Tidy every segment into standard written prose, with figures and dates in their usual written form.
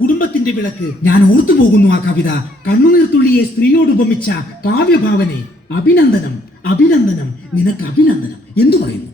കുടുംബത്തിന്റെ വിളക്ക്. ഞാൻ ഓർത്തുപോകുന്നു ആ കവിത. കണ്ണുനീർത്തുള്ളിയെ സ്ത്രീയോട് ഉപമിച്ച കാവ്യഭാവനെ. അഭിനന്ദനം, അഭിനന്ദനം, നിനക്ക് അഭിനന്ദനം. എന്തു പറയുന്നു?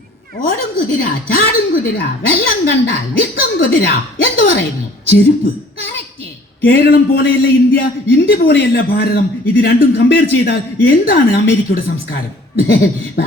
ഓടും കുതിര, ചാടും കുതിര, വെള്ളം കണ്ടാൽ വിൽക്കും കുതിര. എന്തു പറയുന്നു? ചെരുപ്പ്. കറക്റ്റ്. കേരളം പോലെയല്ല ഇന്ത്യ, ഇന്ത്യ പോലെയല്ല ഭാരതം. ഇത് രണ്ടും കമ്പയർ ചെയ്താൽ എന്താണ് അമേരിക്കയുടെ സംസ്കാരം?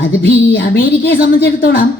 അതിപ്പോ ഈ അമേരിക്കയെ സംബന്ധിച്ചിടത്തോളം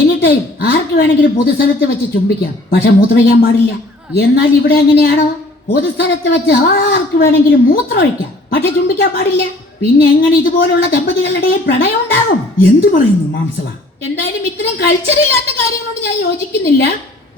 എനി ടൈം ആർക്ക് വേണമെങ്കിലും പൊതുസ്ഥലത്ത് വെച്ച് ചുംബിക്കാം, പക്ഷെ മൂത്രമൊഴിക്കാൻ പാടില്ല. എന്നാൽ ഇവിടെ എങ്ങനെയാണോ? പൊതുസ്ഥലത്ത് വെച്ച് ആർക്ക് വേണമെങ്കിലും മൂത്രമൊഴിക്കാം, പക്ഷെ ചുംബിക്കാൻ പാടില്ല. പിന്നെ എങ്ങനെ ഇതുപോലുള്ള ദമ്പതികളുടെ പ്രണയം ഉണ്ടാകും? എന്തു പറയുന്നു മാംസള? എന്തായാലും ഇത്തരം കൾച്ചറില്ലാത്ത കാര്യങ്ങളോട് ഞാൻ യോജിക്കുന്നില്ല.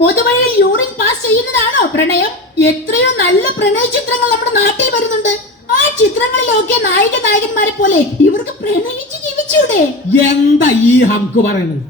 പൊതുവഴിയിൽ യൂറിൻ പാസ് ചെയ്യുന്നതാണോ പ്രണയം? എത്രയോ നല്ല പ്രണയ ചിത്രങ്ങൾ നമ്മുടെ നാട്ടിൽ വരുന്നുണ്ട്. ആ ചിത്രങ്ങളിലൊക്കെ നായിക നായകന്മാരെ പോലെ ഇവർക്ക് പ്രണയിച്ച് ജീവിച്ചൂടെ? എന്താ ഈ ഹംക്ക് പറയുന്നത്?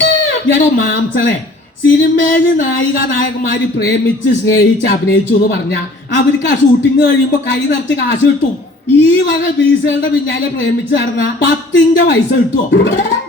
എടോ മാംസളെ, സിനിമയില് നായിക നായകന്മാര് പ്രേമിച്ച് സ്നേഹിച്ച് അഭിനയിച്ചു എന്ന് പറഞ്ഞാ അവർക്ക് ആ ഷൂട്ടിംഗ് കഴിയുമ്പോ കൈ നിറച്ച് കാശ് കിട്ടും. ഈ വക ബീസുകളുടെ പിന്നാലെ പ്രേമിച്ച് നടന്ന 10ന്റെ പൈസ കിട്ടുമോ?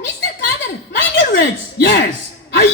Mister Khader, mind your words. Yes,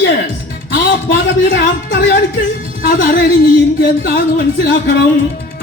yes. ആ പദവിയുടെ അർത്ഥറിയാനിക്ക് അതറിയണമെങ്കിൽ ഇന്ത്യ എന്താന്ന് മനസ്സിലാക്കണം.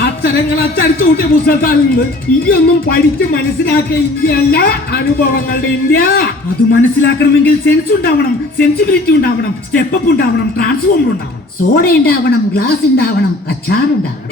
അക്ഷരങ്ങൾ അച്ചടിച്ചു കൂട്ടിയ പുസ്തകത്താൽ നിന്ന് ഇയൊന്നും പഠിച്ച് മനസ്സിലാക്കിയ ഇന്ത്യ അല്ല അനുഭവങ്ങളുടെ ഇന്ത്യ. അത് മനസ്സിലാക്കണമെങ്കിൽ സെൻസ് ഉണ്ടാവണം, സെൻസിബിലിറ്റി ഉണ്ടാവണം, സ്റ്റെപ്പ് അപ്പ് ഉണ്ടാവണം, ട്രാൻസ്ഫോമർ ഉണ്ടാവണം, സോഡ ഉണ്ടാവണം, ഗ്ലാസ് ഉണ്ടാവണം, അച്ചാറുണ്ടാവണം.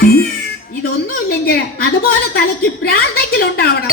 ഇതൊന്നുമില്ലെങ്കിൽ അതുപോലെ തലയ്ക്ക് പ്രാന്തെങ്കിലും ഉണ്ടാവണം.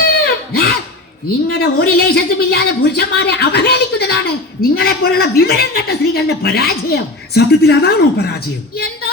ഇങ്ങനെ ഒരു ലേശത്തുമില്ലാതെ പുരുഷന്മാരെ അവഹേളിക്കുന്നതാണ് നിങ്ങളെ പോലുള്ള വിവരം കെട്ട സ്ത്രീകളുടെ പരാജയം. സത്യത്തിൽ അതാണോ പരാജയം? എന്തോ